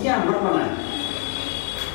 खुशियां मत मनाएं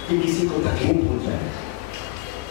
कि किसी को तकलीफ हो जाए,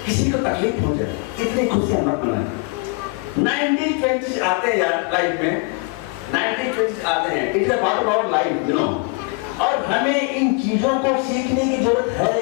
किसी को तकलीफ हो जाए, इतनी खुशियां मत मनाएं। 90-20 आते हैं यार लाइफ में, 90-20 आते हैं, it's a part of our life, you know. और हमें इन चीजों को सीखने की जरूरत है,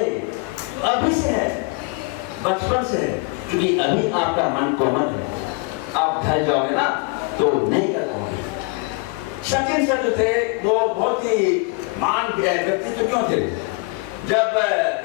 अभी से है, बचपन से है, क्योंकि अभी आपका मन कोमल है। आप घर जाओगे ना तो नहीं कर पाओगे। सचिन सर जो थे वो बहुत ही महान व्यक्तित्व क्यों थे? जब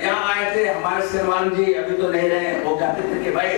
यहाँ आए थे हमारे सलमान जी, अभी तो नहीं रहे, वो कहते थे कि भाई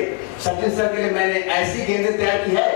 सचिन सर के लिए मैंने ऐसी गेंदें तैयार की है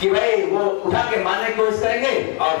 कि भाई वो उठा के मारने की कोशिश करेंगे और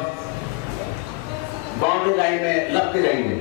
बाउंड्री लाइन में लगते रहेंगे।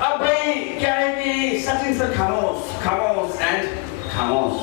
अब भाई क्या है कि सचिन सर खामोश खामोश एंड खामोश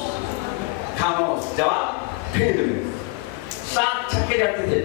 खामोश, जवाब फील्ड में 7 छक्के जाते थे।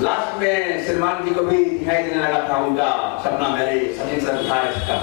लास्ट में सलमान जी को भी दिखाई देने लगा था उनका सपना, मेरे सचिन सर था इसका।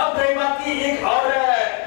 अब रही बात की एक और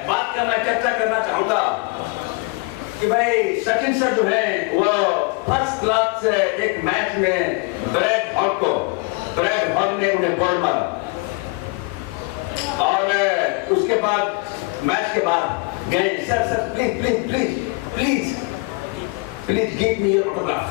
बात का मैं चर्चा करना चाहूंगा कि भाई सचिन सर जो है वो फर्स्ट क्लास से एक मैच में ब्रैड हॉग ने उन्हें बॉल मारा और उसके बाद मैच के बाद गए, sir please please please please please give me your autograph.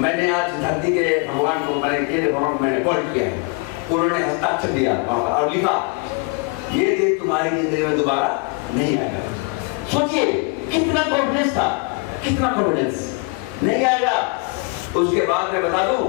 मैंने आज धरती के भगवान को मैंने कॉल किया, उन्होंने हस्ताक्षर दिया और लिखा ये दिन तुम्हारी जिंदगी में दोबारा नहीं आएगा। सोचिए कितना कॉन्फिडेंस था, कितना कॉन्फिडेंस, नहीं आएगा। उसके बाद मैं बता दूं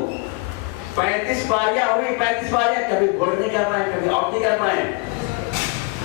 35 पारियां हुई, 35 पारियां, कभी गोल नहीं कर पाए, कभी आउट नहीं कर पाए।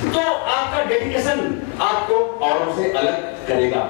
तो आपका डेडिकेशन आपको औरों से अलग करेगा।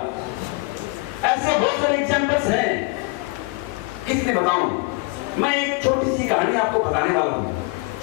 ऐसे बहुत सारे एग्जाम्पल्स हैं, कितने बताऊं। मैं एक छोटी सी कहानी आपको बताने वाला हूं,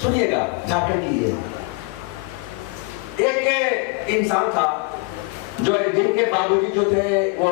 सुनिएगा, झारखंड की है। एक इंसान था जो जिनके बाबूजी जो थे वो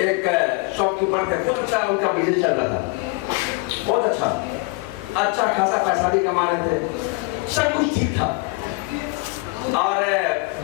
एक शॉपकीपर थे, बहुत अच्छा उनका बिजनेस चल रहा था, बहुत अच्छा खासा पैसा भी कमा रहे थे, सब कुछ ठीक था। और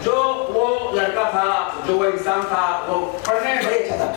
जो वो लड़का था, जो वो इंसान था, वो पढ़ने में बड़ी अच्छा था,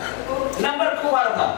नंबर खूब आ रहा था।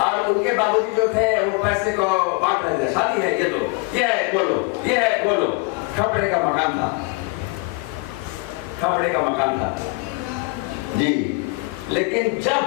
और उनके बाबूजी जो थे वो पैसे को बांट रहे थे, शादी है ये लो, ये है वो लो, ये है वो लो। खपड़े का मकान था, खपड़े का मकान था जी। लेकिन जब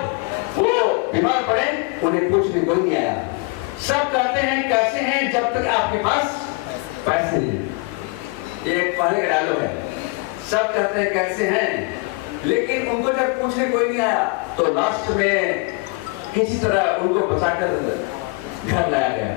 वो बीमार पड़े उन्हें पूछने कोई नहीं आया। सब कहते हैं कैसे हैं जब तक आपके पास पैसे नहीं। ये एक पहले का डायलॉग है, सब कहते हैं कैसे हैं, लेकिन उनको जब पूछने कोई नहीं आया तो लास्ट में किसी तरह उनको बचाकर घर लाया गया,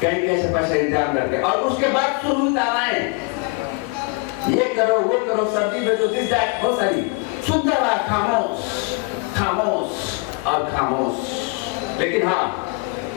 कहीं कैसे पैसे इंतजाम करके। और उसके बाद शुरू हुई तानाएं, ये करो वो करो, सब्जी में तो दिस दैट बहुत सारी, सुनता रहा, खामोश खामोश और खामोश। लेकिन हाँ,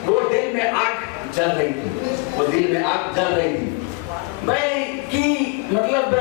वो दिल में आग जल रही थी, वो दिल में आग जल रही थी भाई कि मतलब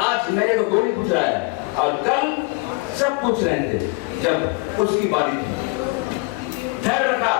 आज मेरे को गोली पूछ रहा है और कल सब पूछ रहे थे जब उसकी बारी थी। धैर्य रखा,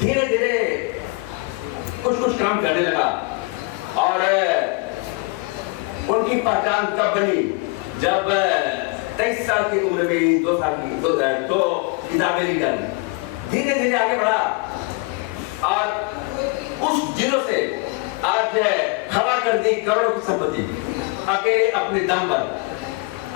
धीरे धीरे कुछ काम करने लगा। और उनकी पहचान तब बनी जब 23 साल की उम्र में 2 साल की दो किताबें लिख डाली, धीरे धीरे आगे बढ़ा और उस जिलों से आज खड़ा कर दी करोड़ों की संपत्ति अकेले अपने दम पर।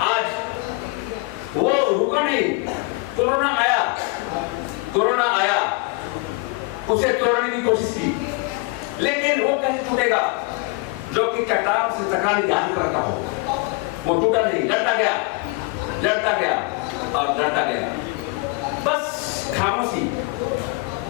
आज वो रुका नहीं, कोरोना आया, उसे तोड़ने की कोशिश की, लेकिन वो कहीं टूटेगा जो कि चट्टान से टकराने की आदत रखता हो, वो टूटा नहीं, लड़ता गया और लड़ता गया। बस खामोशी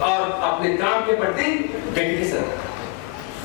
और अपने काम के प्रति डेडिकेशन।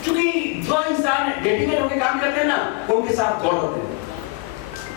क्योंकि जो इंसान डेडिकेट होकर काम करते हैं ना, उनके साथ गौर होते हैं।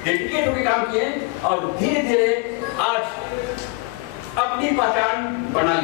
डेडिकेट होकर काम किए और धीरे धीरे आज अपनी पहचान बना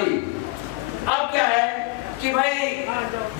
ली। अब क्या है कि भाई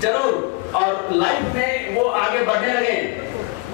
जरूर और लाइफ में वो आगे बढ़ने लगे।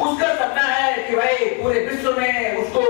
उसका सपना है कि भाई पूरे विश्व में उसको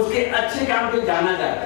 उसके अच्छे काम को जाना जाए।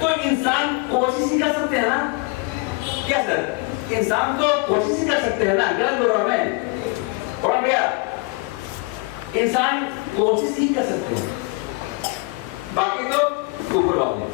तो इंसान कोशिश ही कर सकते हैं ना, क्या सर? इंसान तो कोशिश ही कर सकते हैं ना, गलत बोल रहा हूं मैं? और भैया इंसान कोशिश ही कर सकते हैं, बाकी तो ऊपर वाले।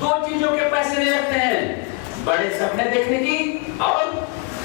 2 चीजों के पैसे नहीं लगते हैं बड़े सपने देखने की और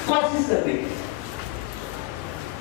कोशिश करने की,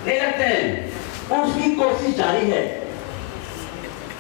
नहीं लगते हैं। उसकी कोशिश जारी है,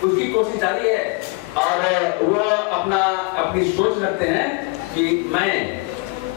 उसकी कोशिश जारी है और वो अपनी सोच रखते हैं कि मैं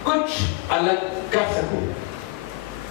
कुछ अलग कर सकूं।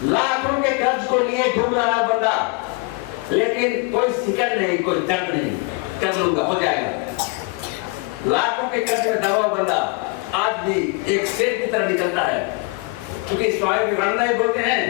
लाखों के कर्ज को लिए घूम रहा बंदा, लेकिन कोई फिक्र नहीं, कोई दर्द नहीं, कर लूंगा, हो जाएगा। लाखों के कर्ज में दबा हुआ बंदा आज भी एक शेर की तरह निकलता है, क्योंकि स्वामी विवेकानंद बोलते हैं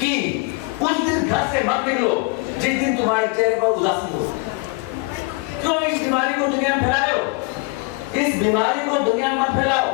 कि उस दिन घर से मत निकलो जिस दिन तुम्हारे चेहरे पर उदासी हो। क्यों इस बीमारी को दुनिया में फैला रहे हो? इस बीमारी को दुनिया में मत फैलाओ,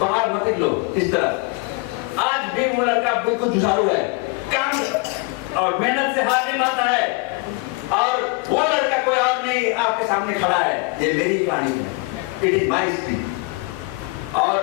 बाहर मत निकलो इस तरह। आज भी वो लड़का बिल्कुल जुझारू है, काम और मेहनत से हार नहीं मानता है, और वो लड़का कोई और नहीं आपके सामने खड़ा है। ये मेरी कहानी है, इट इज माई स्टोरी। और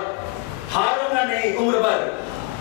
हारूंगा नहीं उम्र भर,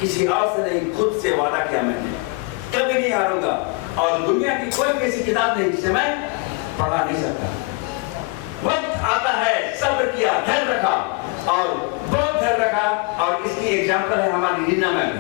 किसी और से नहीं, खुद से वादा किया मैंने, कभी नहीं हारूंगा। और दुनिया की कोई ऐसी किताब नहीं जिसे मैं पढ़ा नहीं सकता। वक्त आता है, सब्र किया, धैर्य रखा और बहुत धैर्य रखा, और इसकी एग्जाम्पल है हमारी रीना मैम।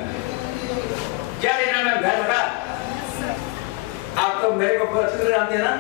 क्या रीना मैम धैर्य रखा? आप तो मेरे को अच्छी तरह जानते हैं ना,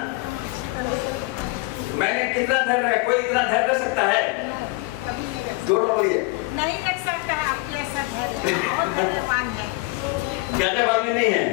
मैंने कितना धैर्य रखा। कोई इतना धैर्य रख सकता है? जोर बोलिए। नहीं रख सकता है आपके ऐसा धैर्य, बहुत धैर्यवान है। धैर्यवान नहीं है,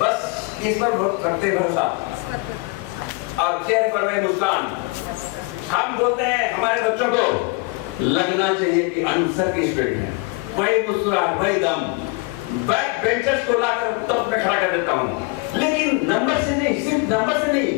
बस इस पर रखते भरोसा और चेहरे पर में मुस्कान। हम बोलते हैं हमारे बच्चों को लगना चाहिए कि अनुसर की स्पिरिट है, वही मुस्कुराहट, वही दम। बैक बेंचर्स को लाकर टॉप में खड़ा कर देता हूँ, लेकिन नंबर से नहीं, सिर्फ नंबर से नहीं,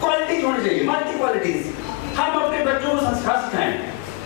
क्वालिटी होनी चाहिए, मल्टी क्वालिटीज। हम अपने बच्चों को संस्कार सिखाएं,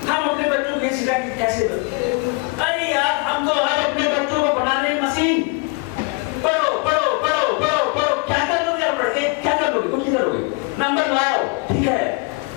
हम अपने बच्चों को ये सिखाएं कि कैसे। अरे यार, हम तो हर अपने बच्चों को बनाने मशीन, पढ़ो पढ़ो पढ़ो पढ़ो पढ़ो, क्या कर लोगे आप? पढ़ के क्या कर लोगे? कुछ नहीं करोगे, नंबर लाओ, ठीक है,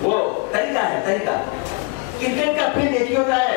वो तरीका है, तरीका। क्रिकेट का फील्ड एक ही होता है,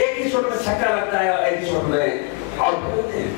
एक ही शॉट में छक्का लगता है और एक ही शॉट में आउट होते हैं।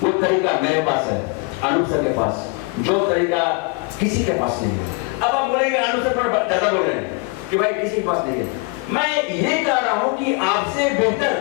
वो तरीका मेरे पास है, अनूप सर के पास, जो तरीका किसी के पास नहीं है। अब आप बोलेंगे अनूप सर पर ज्यादा बोल रहे हैं कि भाई किसी के पास नहीं है। मैं ये कह रहा हूं कि आपसे बेहतर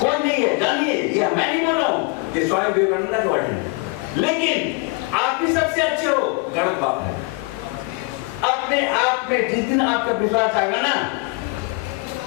कोई नहीं है, जानिए। ये मैं नहीं बोल रहा हूं, ये स्वामी विवेकानंद के वर्ड है। लेकिन आप भी सबसे अच्छे हो, गलत बात है। अपने आप में जिस दिन आपका विश्वास आएगा ना,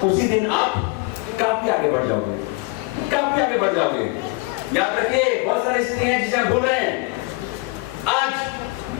उसी दिन आप काफी आगे बढ़ जाओगे, काफी आगे बढ़ जाओगे। याद रखिए, बहुत सारी स्थिति है जिसे भूल रहे हैं। आज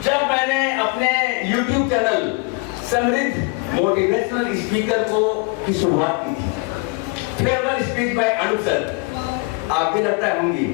जब मैंने अपने YouTube channel Samriddh motivational speaker को की शुरुआत की थी, farewell speech by Anoop sir, आप भी लगता है होंगी,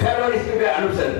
farewell speech by Anoop sir,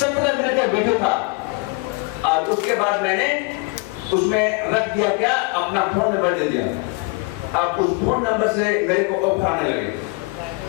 17 minute का वीडियो था। और उसके बाद मैंने उसमें रख दिया क्या, अपना फोन नंबर दे दिया। अब उस फोन नंबर से मेरे को ऑफर आने लगे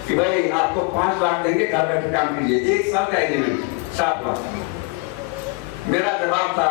कि भाई आपको 5 लाख देंगे, घर बैठे काम कीजिए, 1 साल का एग्रीमेंट, 7 लाख। मेरा जवाब था,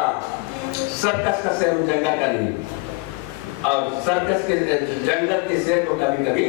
सर्कस का शेर जंगल का नहीं, और सर्कस के जंगल के शेर को कभी कभी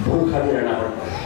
भूखा भी रहना पड़ता है,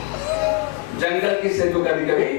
जंगल के शेर को कभी कभी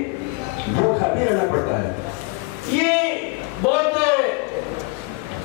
भूखा भी रहना पड़ता है। ये बहुत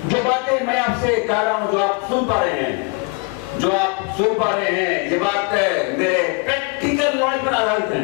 जो बातें मैं आपसे कह रहा हूं, जो आप सुन पा रहे हैं, जो आप सुन पा रहे हैं, ये बात मेरे प्रैक्टिकल नॉलेज पर आधारित है।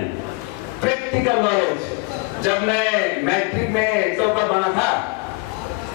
Practical knowledge. जब मैं मैट्रिक में टॉपर बना था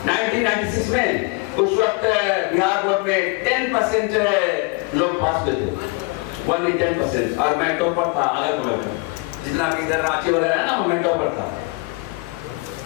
1996 में, उस वक्त बिहार बोर्ड में 10% लोग पास हुए थे, 10%, और मैं टॉपर था अलग अलग, जितना भी इधर रांची वगैरह है ना, मैं टॉपर था।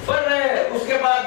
पर उसके बाद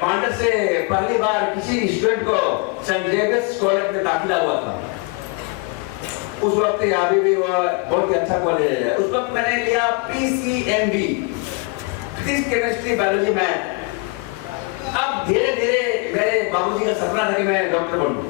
बांडर से पहली बार किसी स्टूडेंट को सेंट जेवियर्स कॉलेज में दाखिला हुआ था। उस वक्त अभी भी वो बहुत ही अच्छा कॉलेज है। उस वक्त मैंने लिया PCMB, physics chemistry biology math. अब धीरे धीरे मेरे बाबूजी का सपना था कि मैं डॉक्टर बनूं।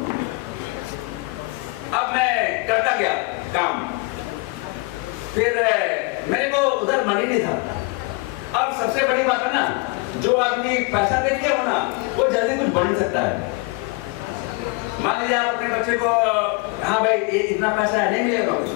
अब मैं करता गया काम, फिर मेरे को उधर मन ही नहीं था। अब सबसे बड़ी बात है ना, जो आदमी पैसा दे दिया हो ना, वो जल्दी कुछ बन सकता है। मान लीजिए आप अपने बच्चे को, हाँ भाई ये इतना पैसा है, नहीं मिलेगा कुछ,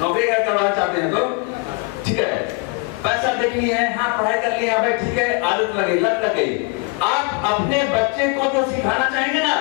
नौकरी करवाना चाहते हैं तो ठीक है, पैसा देख लिए है, हाँ पढ़ाई कर लिया भाई, ठीक है, आदत लगी, लत लग गई। आप अपने बच्चे को जो सिखाना चाहेंगे ना,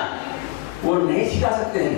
वो नहीं सिखा सकते हैं।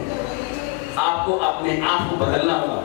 आपको अपने आप को बदलना होगा,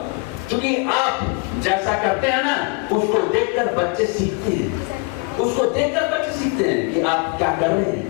क्योंकि आप जैसा करते हैं ना, उसको देखकर बच्चे सीखते हैं, उसको देखकर बच्चे सीखते हैं कि आप क्या कर रहे हैं।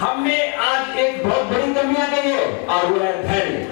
हमने आज एक बहुत बड़ी कमी आ गई है, और वो है धैर्य।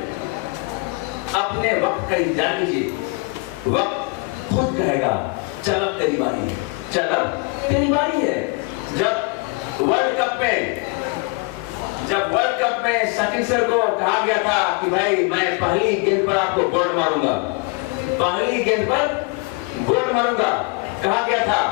अपने वक्त का इंतजार कीजिए, वक्त खुद कहेगा चल अब तेरी बारी है, चल अब तेरी बारी है। जब वर्ल्ड कप में सचिन सर को कहा गया था कि भाई मैं पहली गेंद पर आपको गोल मारूंगा, पहली गेंद पर गोल मारूंगा, कहा गया था।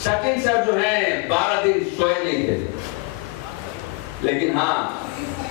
सचिन सर जो है 12 दिन सोए नहीं थे, लेकिन हाँ,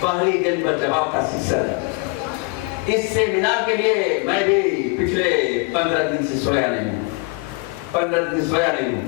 पहली गेंद पर जवाब था सिक्सर। इस सेमिनार के लिए मैं भी पिछले 15 दिन से सोया नहीं हूं, 15 दिन सोया नहीं हूं।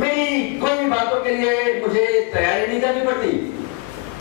मेरी कोई भी बातों के लिए मुझे तैयारी नहीं करनी पड़ती।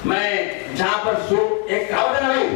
मैं जहां पर एक कहावत है ना भाई,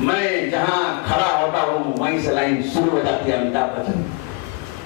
मैं जहां खड़ा होता हूं वहीं से लाइन शुरू हो जाती है। अमिताभ बच्चन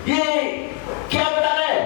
ये क्या बता रहा है?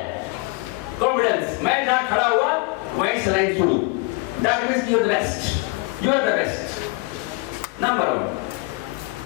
कॉन्फिडेंस। मैं जहां खड़ा हुआ वहीं से लाइन शुरू। That means you are the best. You are the best. Number 1.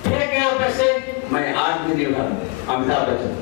फेंके हुए पैसे मैं आज भी नहीं उठाता। अमिताभ बच्चन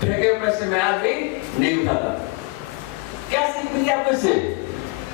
फेंके हुए पैसे मैं आज भी नहीं उठाता। क्या सीख मिली आपको इससे?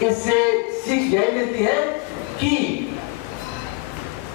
इससे सीख यही मिलती है कि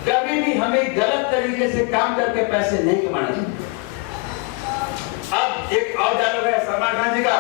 कभी भी हमें गलत तरीके से काम करके पैसे नहीं कमाना चाहिए। अब एक और डायलॉग है सलमान खान जी का,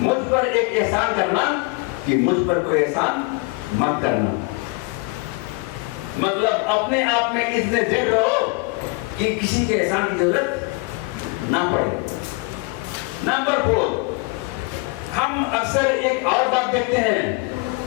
मुझ पर एक एहसान करना कि मुझ पर कोई एहसान मत करना। मतलब अपने आप में इतने दृढ़ रहो कि किसी के एहसान की जरूरत ना पड़े। नंबर 4, हम अक्सर एक और बात देखते हैं।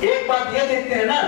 एक बात यह देखते हैं ना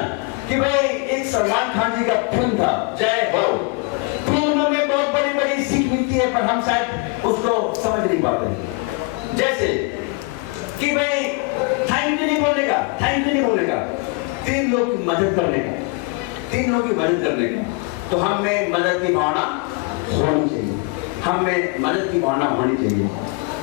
कि भाई एक सलमान खान जी का फिल्म था जय हो, फिल्म में बहुत बड़ी बड़ी सीख मिलती है, पर हम शायद उसको समझ नहीं पाते। जैसे कि भाई थैंक यू नहीं बोलने का, थैंक यू नहीं बोलने का, 3 लोग की मदद करने का, 3 लोग की मदद करने का। तो हमें मदद की भावना होनी चाहिए, हमें मदद की भावना होनी चाहिए।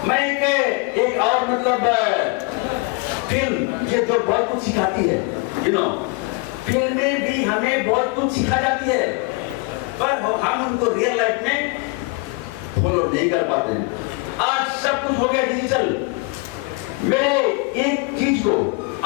मैं एक और मतलब फिल्म ये जो बहुत कुछ सिखाती है, यू नो, फिल्म में भी हमें बहुत कुछ सिखा जाती है, पर हम उनको रियल लाइफ में फॉलो नहीं कर पाते हैं। आज सब कुछ हो गया डिजिटल। मेरे एक चीज को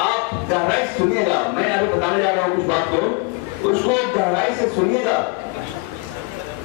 आप गहराई से सुनिएगा, मैं अभी बताने जा रहा हूं कुछ बात को, उसको गहराई से सुनिएगा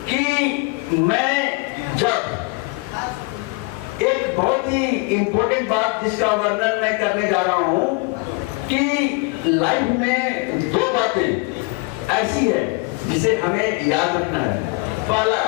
कि मैं जब एक बहुत ही इंपॉर्टेंट बात जिसका वर्णन मैं करने जा रहा हूं कि लाइफ में 2 बातें ऐसी है जिसे हमें याद रखना है। पहला,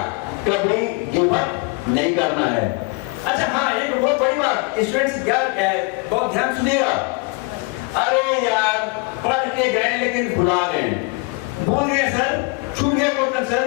कभी गिव अप नहीं करना है। अच्छा हाँ, एक बहुत बड़ी बात स्टूडेंट्स बहुत ध्यान सुनिएगा। अरे यार पढ़ के गए लेकिन भुला गए, भूल गए सर, छूट गया क्वेश्चन सर,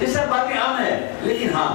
ये सब बातें आम है। लेकिन हाँ,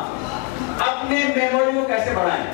अपने मेमोरी को कैसे बढ़ाएं?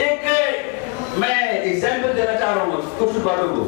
एक मैं एग्जाम्पल देना चाह रहा हूँ कुछ बातों को।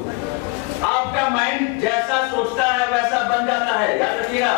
आपका माइंड जैसा सोचता है वैसा बन जाता है, याद रखिएगा।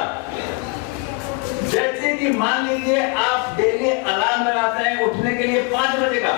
जैसे कि मान लीजिए आप डेली अलार्म लगाते हैं उठने के लिए 5 बजे का,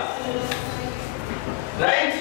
राइट?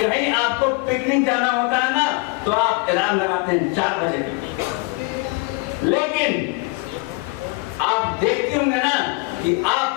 कहीं आपको पिकनिक जाना होता है ना, तो आप अलार्म लगाते हैं 4 बजे का। लेकिन आप देखते होंगे ना कि आप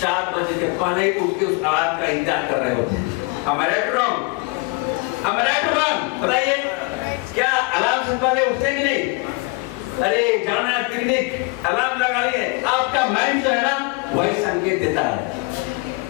4 बजे के पहले ही उठ के उस अलार्म का इंतजार कर रहे होते हैं। हमारे रॉन्ग, बताइए, क्या अलार्म से पहले उठते कि नहीं? अरे जाना है पिकनिक, अलार्म लगा लिए। आपका माइंड जो है ना वही संकेत देता है।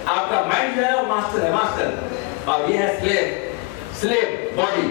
आपका माइंड जो है वो मास्टर है, मास्टर, और ये है स्लेव बॉडी।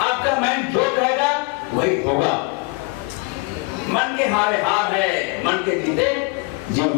आपका माइंड जो कहेगा वही होगा। मन के हारे हार है, मन के जीते जीत।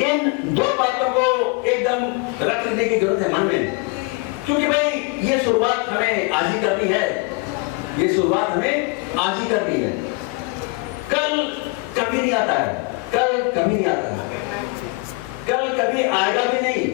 इन 2 बातों को एकदम रख लेने की जरूरत है मन में, क्योंकि भाई ये शुरुआत हमें आज ही करनी है, ये शुरुआत हमें आज ही करनी है। कल कभी नहीं आता है, कल कभी नहीं आता है, कल कभी आएगा भी नहीं,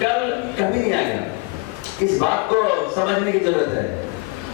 कल कभी नहीं आएगा। इस बात को समझने की जरूरत है।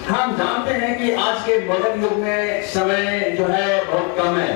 हम जानते हैं कि आज के मॉडर्न युग में समय जो है बहुत कम है,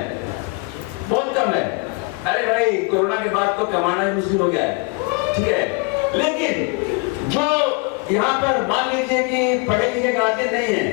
बहुत कम है। अरे भाई कोरोना के बाद तो कमाना ही मुश्किल हो गया है, ठीक है, लेकिन जो यहाँ पर मान लीजिए कि पढ़े लिखे गार्जियन नहीं है,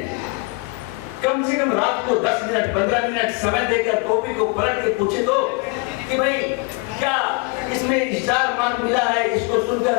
कम से कम रात को 10 मिनट 15 मिनट समय देकर कॉपी को पलट के पूछे तो कि भाई क्या इसमें स्टार मार्क मिला है, इसको सुनकर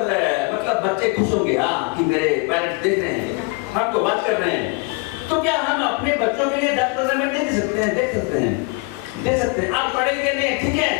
मतलब बच्चे खुश होंगे, हाँ कि मेरे पेरेंट्स देख रहे हैं, हम तो बात कर रहे हैं। तो क्या हम अपने बच्चों के लिए 10-15 मिनट दे सकते हैं? दे सकते हैं। आप पढ़े लिखे नहीं, ठीक है,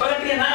पलटिए ना,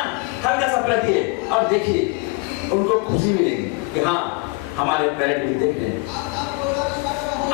हल्का सा पलटिए और देखिए, उनको खुशी मिलेगी कि हाँ हमारे पेरेंट्स भी देख रहे हैं।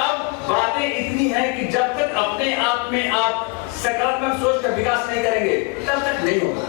अब बातें इतनी हैं कि जब तक अपने आप में आप सकारात्मक सोच का विकास नहीं करेंगे तब तक नहीं होगा।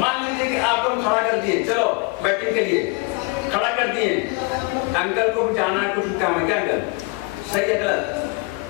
मान लीजिए कि आपको हम खड़ा कर दिए, चलो बैठने के लिए खड़ा कर दिए, अंकल को भी जाना है, कुछ काम है क्या अंकल, सही है गलत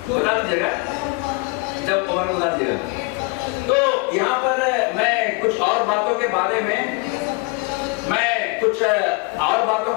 बता दीजिएगा, जब ओवर बता दीजिएगा। तो यहाँ पर मैं कुछ और बातों के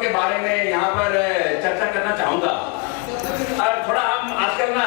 बारे में यहाँ पर चर्चा करना चाहूंगा। और थोड़ा हम आजकल ना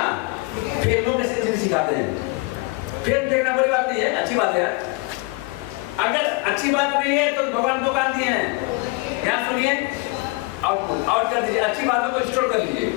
फिल्मों के सिलसिले सिखाते हैं, फिल्म देखना बड़ी बात नहीं है, अच्छी बात है यार। अगर अच्छी बात नहीं है तो भगवान दुकान दिए हैं, यहाँ सुनिए और कर दीजिए, अच्छी बातों को स्टोर कर लीजिए,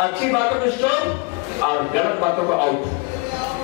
अच्छी बातों को स्टोर और गलत बातों को आउट,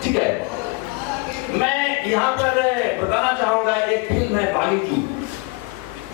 ठीक है। मैं यहाँ पर बताना चाहूंगा, एक फिल्म है बागी 2।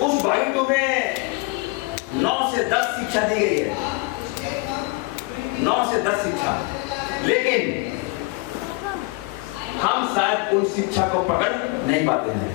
उस बागी 2 में 9 से 10 शिक्षा दी गई है, 9 से 10 शिक्षा, लेकिन हम शायद उन शिक्षा को पकड़ नहीं पाते हैं।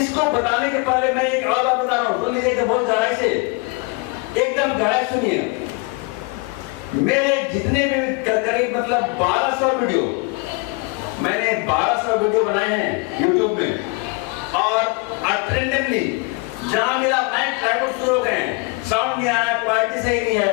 इसको बताने के पहले मैं एक और बात बता रहा हूं, सुन लीजिए, बहुत गहराई से, एकदम गहराई सुनिए। मेरे जितने भी करीब मतलब 1200 वीडियो, मैंने 1200 वीडियो बनाए हैं YouTube में, और अटेंडेंटली जहां मेरा माइक ट्राइपॉड शुरू हो गए, साउंड नहीं आ रहा है, क्वालिटी सही नहीं है,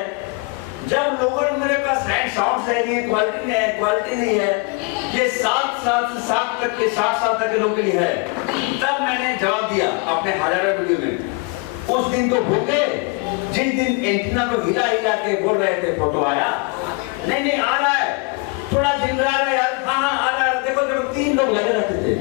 जब लोगों ने मेरे पास साउंड सही नहीं है, क्वालिटी नहीं है, ये 7 साल से 60 साल तक के लोगों के लिए है, तब मैंने जवाब दिया अपने हजारों वीडियो में। उस दिन तो भूल गए जिस दिन एंटीना को हिला के बोल रहे थे फोटो आया, नहीं आ रहा है, थोड़ा झिलमिला रहा है यार, हाँ आ रहा है, देखो 3 लोग लगे रहते थे।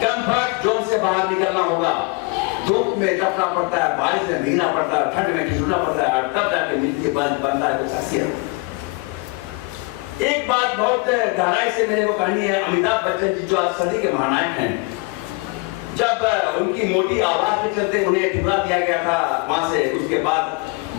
कंफर्ट जोन से बाहर निकलना होगा, धूप में तपना पड़ता है, बारिश में भीगना पड़ता है, ठंड में ठिठुरना पड़ता है, और तब जाके मिलती बनता है कुछ शख्सियत। एक बात बहुत गहराई से मेरे को कहनी है, अमिताभ बच्चन जी जो आज सदी के महानायक हैं, जब उनकी मोटी आवाज के चलते उन्हें ठुकरा दिया गया था वहां से, उसके बाद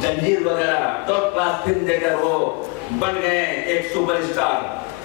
जंजीर वगैरह टॉप क्लास फिल्म देकर वो बन गए एक सुपरस्टार।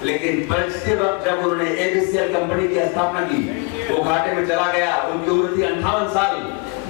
लेकिन परिस्थिति वक्त जब उन्होंने एबीसीएल कंपनी की स्थापना की, वो घाटे में चला गया, उनकी उम्र थी 58 साल,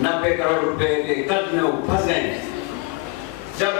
90 करोड़ रुपए के कर्ज में वो फंस गए। जब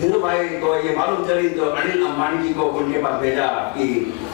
धीरू भाई को ये मालूम चली तो अनिल अंबानी जी को उनके पास भेजा कि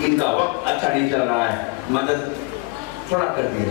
इनका वक्त अच्छा नहीं चल रहा है, मदद थोड़ा कर दिए।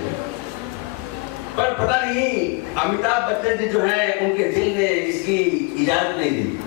पर पता नहीं अमिताभ बच्चन जी जो है, उनके दिल ने इसकी इजाजत नहीं दी।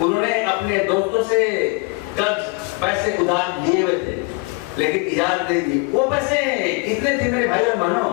उन्होंने अपने दोस्तों से कर्ज पैसे उधार लिए हुए थे, लेकिन इजाजत नहीं दी। वो पैसे इतने थे मेरे भाई और बहनों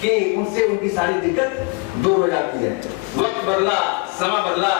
कि उनसे उनकी सारी दिक्कत दूर हो जाती है। वक्त बदला, समय बदला,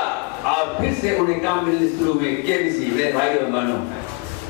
और फिर से उन्हें काम मिलने शुरू हुए। केबीसी मेरे भाई और बहनों,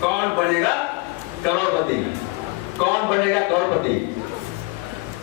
कौन बनेगा करोड़पति, कौन बनेगा करोड़पति।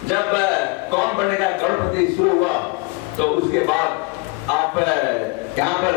जब कौन बनेगा करोड़पति शुरू हुआ तो उसके बाद आप यहाँ पर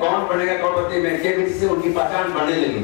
कौन बनेगा करोड़पति में केबीसी से उनकी पहचान बढ़ने लगी।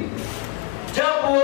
जब वो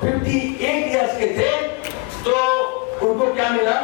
58 इयर्स के थे तो उनको क्या मिला,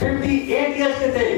58 इयर्स के थे,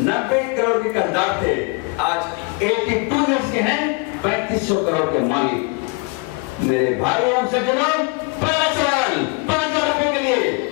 90 करोड़ के कर्जदार थे, आज 82 इयर्स के हैं, 3500 करोड़ के मालिक। मेरे भाई और सज्जनों, पहला सवाल 5,000 रुपए के लिए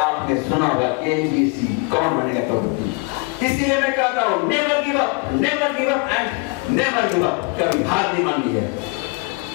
आपने सुना होगा केबीसी कौन बनेगा करोड़पति। इसलिए मैं कहता हूं never give up, never give up and never give up. कभी हार नहीं माननी है,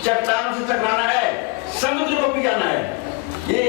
चट्टानों से टकराना है, समुद्र को पी जाना है, ये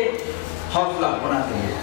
हौसला होना चाहिए।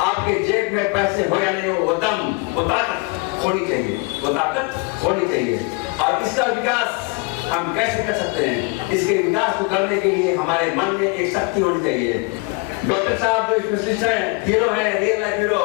आपके जेब में पैसे हो या नहीं हो, वो दम, वो ताकत होनी चाहिए, वो ताकत होनी चाहिए। और इसका विकास हम कैसे कर सकते हैं? इसके विकास को करने के लिए हमारे मन में एक शक्ति होनी चाहिए। डॉक्टर साहब जो स्पेशलिस्ट हैं, हीरो हैं, रियल लाइफ हीरो,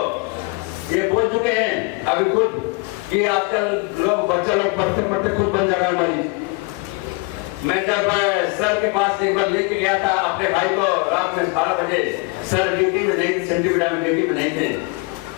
ये बोल चुके हैं अभी खुद कि आजकल लोग, बच्चा लोग पढ़ते पढ़ते खुद बन जा रहा है मरीज। मैं जब सर के पास एक बार लेके गया था अपने भाई को रात में 12 बजे, सर ड्यूटी में नहीं थे, सेंटीमीटर में ड्यूटी में नहीं थे,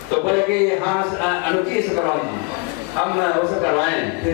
तो बोले कि हाँ अनुची से करवा लीजिए। हम वो सब करवाएं। फिर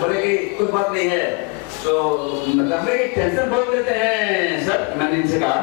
बोले कि कोई बात नहीं है, तो मतलब टेंशन बहुत लेते हैं सर, मैंने इनसे कहा।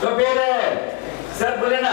तो फिर सर बोले ना,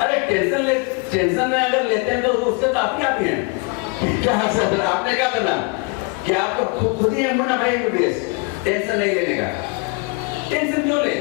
अरे टेंशन में अगर लेते हैं तो उससे तो आप ही हैं। क्या सर आपने क्या करना कि आपको खुद ही हमको ना भाई टेंशन नहीं लेने का। टेंशन क्यों ले?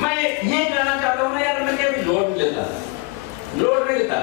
मैं ये कहना चाहता हूँ ना यार, मैं क्या लोड नहीं लेता, लोड नहीं लेता।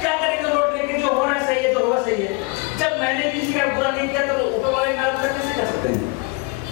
क्या करेंगे लोड लेके? जो होना सही है तो होगा सही है। जब मैंने किसी का बुरा नहीं किया तो ऊपर वाले मेरा बुरा कैसे कर सकते हैं?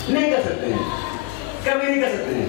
नहीं कर सकते हैं, कभी नहीं कर सकते हैं।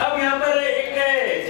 अब यहाँ पर एक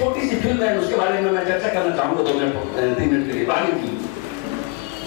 छोटी सी फिल्म है, उसके बारे में मैं चर्चा करना चाहूंगा 2 मिनट 3 मिनट के लिए। बागी की,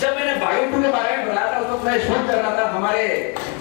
जब मैंने बागी 2 के बारे में बताया था उसको मैं शूट कर रहा था, हमारे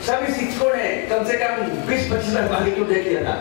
सभी शिक्षकों ने कम से कम 20-25 लाख बागी 2 देख लिया था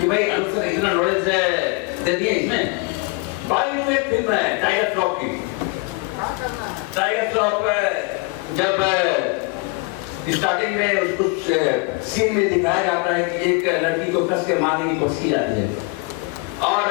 कि भाई अनुसार इतना नॉलेज दे दिए इसमें। बागी 2 एक फिल्म है टाइगर श्रॉफ की। टाइगर श्रॉफ जब स्टार्टिंग में उसको सीन में दिखाया जाता है कि एक लड़की को कस के मारने की कोशिश की जाती है, और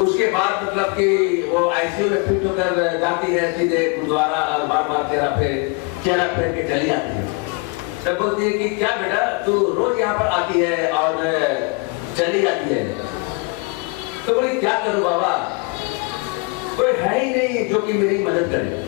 उसके बाद मतलब कि वो आईसीयू में फिट होकर जाती है सीधे गुरुद्वारा, और बार-बार चेहरा फेर के चली जाती है। तब बोलती है कि क्या बेटा तू रोज यहाँ पर आती है और चली जाती है? तो बोली क्या करूं बाबा, कोई है ही नहीं जो कि मेरी मदद करे।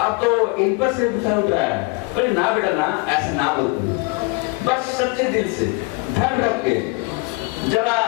अब तो इन पर से गुस्सा उठ रहा है। बोले ना बेटा ना, ऐसे ना बोलते, बस सच्चे दिल से धन रख के जरा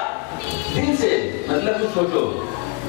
दिल से मतलब कुछ सोचो,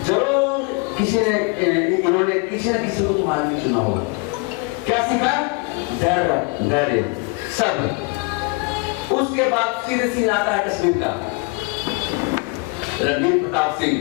जरूर किसी ने इन्होंने किसी न किसी को तुम्हारा नहीं सुना होगा। क्या सीखा? धैर्य, सब। उसके बाद सीधे सीन आता है कश्मीर का, रणवीर प्रताप सिंह।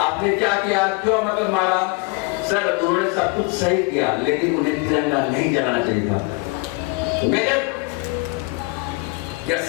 आपने क्या किया, क्यों मतलब मारा? सर उन्होंने सब कुछ सही किया, लेकिन उन्हें तिरंगा नहीं जलाना चाहिए था। मेजर यस,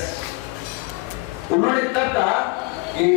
उन्होंने तब कहा कि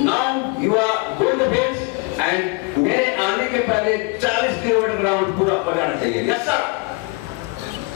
now you are going the base and मेरे आने के पहले 40 किलोमीटर ग्राउंड पूरा बजाना चाहिए। यस सर,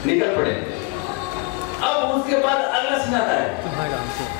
निकल पड़े। अब उसके बाद अगला सीन आता है,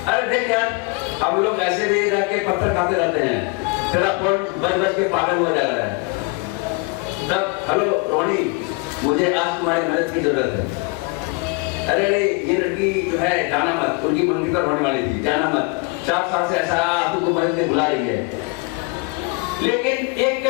अरे देख यार हम लोग ऐसे भी रह के पत्थर खाते रहते हैं, तेरा फोन बज के पागल हो जा रहा है। तब हेलो रोनी, मुझे आज तुम्हारी मदद की जरूरत है। अरे ये लड़की जो है जाना मत, उनकी मंगी पर होने वाली थी, जाना मत, 4 साल से ऐसा तुमको मदद से बुला रही है। लेकिन एक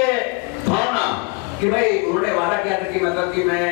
भावना कि भाई उन्होंने वादा किया था कि मतलब कि मैं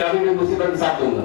कभी भी मुसीबत में साथ दूंगा,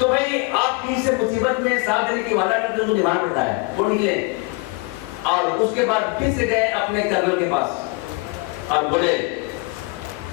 तो भाई आप किसी से मुसीबत में साथ देने की वादा करते तो निभाना पड़ता है। वो निकले और उसके बाद फिर से गए अपने कर्नल के पास और बोले,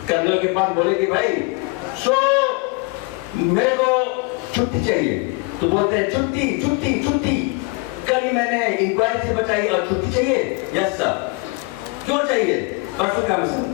कर्नल के पास बोले कि भाई सो मेरे को छुट्टी चाहिए। तो बोलते हैं छुट्टी छुट्टी छुट्टी, कल ही मैंने इंक्वायरी से बचाई और छुट्टी चाहिए? Yes sir. क्यों चाहिए? परसों का mission.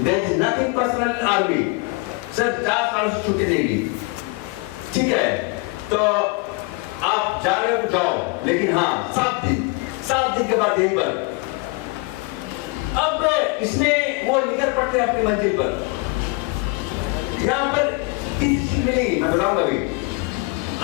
There is nothing personal army. Sir 4 साल से छुट्टी नहीं ली। ठीक है, तो आप जा रहे हो तो जाओ, लेकिन हाँ 7 दिन के बाद यहीं पर। अब इसमें वो निकल पड़ते हैं अपनी मंजिल पर। यहाँ पर तीसरी चीज मिली, मैं बताऊंगा अभी।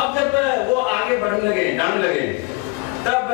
अब जब वो आगे बढ़ने लगे, जाने लगे, तब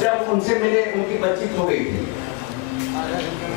जब उनसे मिले, उनकी बच्ची खो गई थी।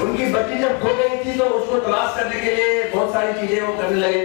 उनकी बच्ची जब खो गई थी तो उसको तलाश करने के लिए बहुत सारी चीजें वो करने लगे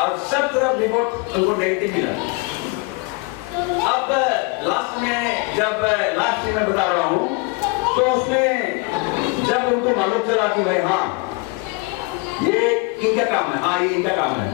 और सब तरफ रिपोर्ट उनको नेगेटिव मिला। अब लास्ट में जब लास्ट में मैं बता रहा हूँ, तो उसमें जब उनको मालूम चला कि भाई हाँ ये इनका काम है, हाँ ये इनका काम है,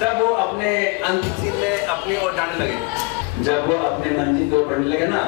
तब वो अपने अंतिम सीन में अपनी ओर जाने लगे। जब वो अपने मंजिल की ओर बढ़ने लगे ना,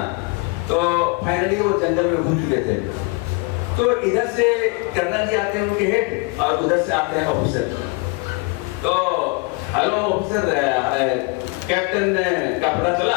तो फाइनली वो जंगल में घुस चुके थे। तो इधर से कर्नल जी आते हैं उनके हेड और उधर से आते हैं ऑफिसर। तो हेलो ऑफिसर, कैप्टन का पता चला?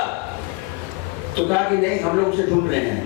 तो कहा कि नहीं, हम लोग उसे ढूंढ रहे हैं,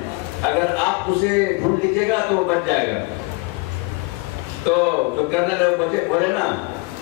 अगर आप उसे ढूंढ लीजिएगा तो वो बच जाएगा। तो जो कर्नल बचे बोले ना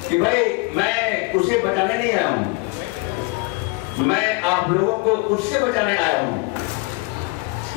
कि भाई मैं उसे बचाने नहीं आया हूं, मैं आप लोगों को उससे बचाने आया हूं।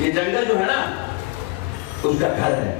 ये जंगल जो है ना उसका घर है,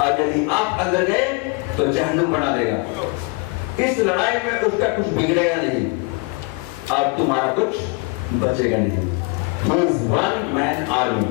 और यदि आप अंदर गए तो जहन्नुम बना देगा। इस लड़ाई में उसका कुछ बिगड़ेगा नहीं और तुम्हारा कुछ बचेगा नहीं। He is one man army,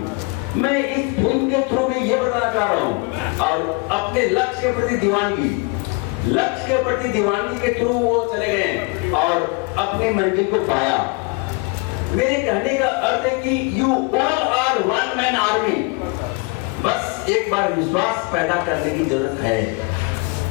मैं इस फिल्म के थ्रू भी ये बताना चाह रहा हूँ, और अपने लक्ष्य के प्रति दीवानगी के थ्रू वो चले गए और अपनी मंजिल को पाया। मेरे कहने का अर्थ है कि you all are one man army. बस एक बार विश्वास पैदा करने की जरूरत है।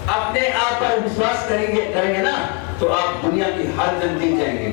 अपने आप पर विश्वास करेंगे ना, तो आप दुनिया की हर जंग जीत जाएंगे,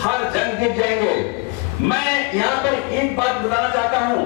हर जंग जीत जाएंगे। मैं यहाँ पर एक बात बताना चाहता हूँ,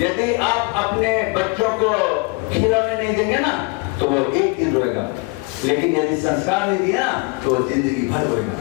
यदि आप अपने बच्चों को खिलौने नहीं देंगे ना, तो वो एक दिन रोएगा, लेकिन यदि संस्कार नहीं दिया तो वो जिंदगी भर रोएगा।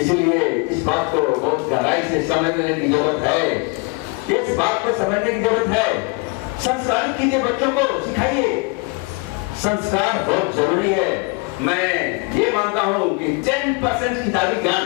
इसलिए इस बात को बहुत गहराई से समझने की जरूरत है, इस बात को समझने की जरूरत है। संस्कार कीजिए, बच्चों को सिखाइए, संस्कार बहुत जरूरी है। मैं ये मानता हूँ कि 10% किताबी ज्ञान,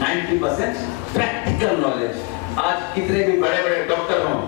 90% प्रैक्टिकल नॉलेज। आज कितने भी बड़े बड़े डॉक्टर हों,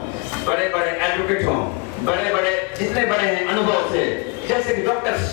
बड़े बड़े एडवोकेट हों, बड़े बड़े जितने बड़े हैं अनुभव से, जैसे कि डॉक्टर्स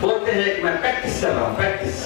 बोलते हैं कि मैं प्रैक्टिस कर रहा हूँ, practice,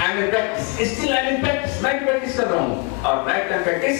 I am in practice, still I am in practice, मैं प्रैक्टिस कर रहा हूँ और लाइफ टाइम प्रैक्टिस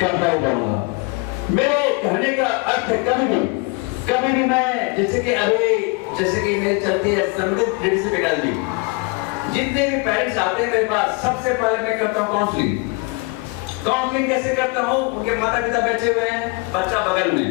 करता ही रहूंगा। मेरे कहने का अर्थ है कभी भी मैं, जैसे कि मेरी चलती है समृद्ध लीडरशिप एकेडमी, जितने भी पेरेंट्स आते हैं मेरे पास, सबसे पहले मैं करता हूँ काउंसलिंग कैसे करता हूँ? उनके माता पिता बैठे हुए हैं, बच्चा बगल में,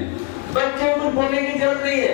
बच्चे को कुछ बोलने की जरूरत नहीं है,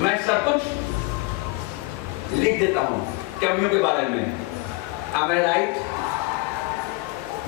मैं सब कुछ लिख देता हूँ कमियों के बारे में। Am I right?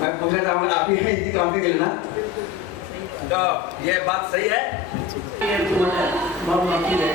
मैं पूछना चाहूँगा, आप ही हिंदी काउंसलिंग लेना, तो ये बात सही है? बहुत मौकी है,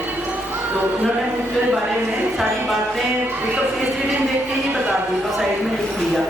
तो उन्होंने मुझे बारे में सारी बातें तो फेस रीडिंग देख के ही बता दी और साइड में लिख दिया।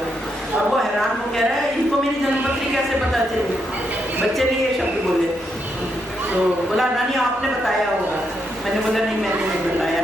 अब वो हैरान हो कह रहा है इनको मेरी जन्मपत्री कैसे पता चली, बच्चे ने ये शब्द बोले। तो बोला नानी आपने बताया होगा। मैंने बोला नहीं, मैंने नहीं बताया,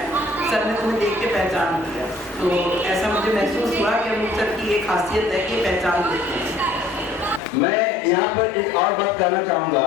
सर ने तुम्हें देख के पहचान लिया। तो ऐसा मुझे महसूस हुआ कि अमृतसर की एक खासियत है कि पहचान लेते हैं। मैं यहाँ पर एक और बात करना चाहूँगा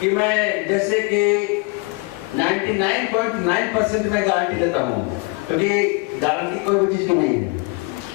कि मैं जैसे कि 99.9% मैं गारंटी देता हूँ, क्योंकि गारंटी कोई भी चीज़ की नहीं है,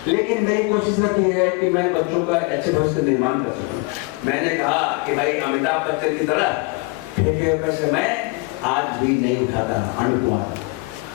लेकिन मेरी कोशिश रहती है कि मैं बच्चों का अच्छे भविष्य का निर्माण कर सकूँ। मैंने कहा कि भाई अमिताभ बच्चन की तरह फेंके हुए पैसे मैं आज भी नहीं उठाता, अनुकुमार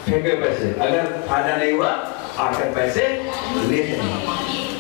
फेंके हुए पैसे, अगर फायदा नहीं हुआ आकर पैसे ले जाइए,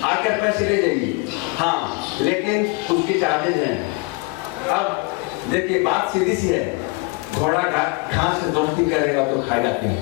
आकर पैसे ले जाइए, हाँ, लेकिन उसके चार्जेज हैं। अब देखिए बात सीधी सी है, घोड़ा घास से दोस्ती करेगा तो खाएगा क्यों?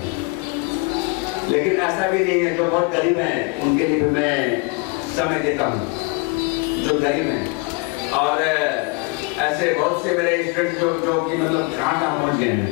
लेकिन ऐसा भी नहीं है, जो बहुत गरीब हैं उनके लिए भी मैं समय देता हूँ, जो गरीब हैं, और ऐसे बहुत से मेरे स्टूडेंट जो कि मतलब कहाँ पहुँच गए हैं।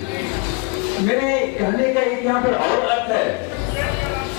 मेरे कहने का एक यहाँ पर और अर्थ है,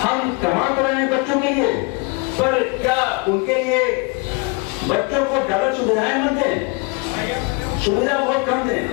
हम कमा तो रहे हैं बच्चों के लिए, पर क्या उनके लिए बच्चों को ज्यादा सुविधाएं मत दें, सुविधा बहुत कम दें।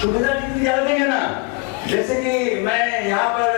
सुविधा जितनी ज्यादा देंगे ना, जैसे कि मैं यहाँ पर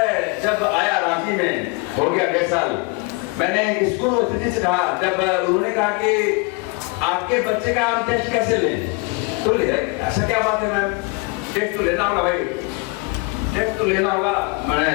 जब आया रांची में, हो गया 1.5 साल, मैंने स्कूल अथॉरिटी से कहा, जब उन्होंने कहा कि आपके बच्चे का हम टेस्ट कैसे लें, तो ले ऐसा क्या बात है मैम, टेस्ट तो लेना होगा भाई, टेस्ट तो लेना होगा। मैंने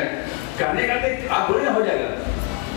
कहने का आप बोले ना हो जाएगा,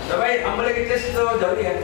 तो भाई हम बोले कि टेस्ट तो जरूरी है।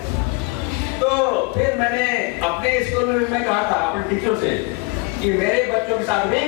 तो फिर मैंने अपने स्कूल में भी मैं कहा था अपने टीचर से कि मेरे बच्चों के साथ भी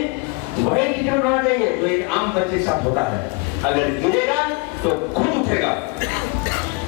वही टीचर होना चाहिए जो एक आम बच्चे के साथ होता है, अगर गिरेगा तो खुद उठेगा,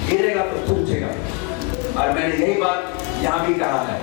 गिरेगा तो खुद उठेगा। और मैंने यही बात यहाँ भी कहा है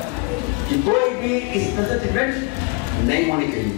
कि कोई भी स्पेशल ट्रीटमेंट नहीं होनी चाहिए।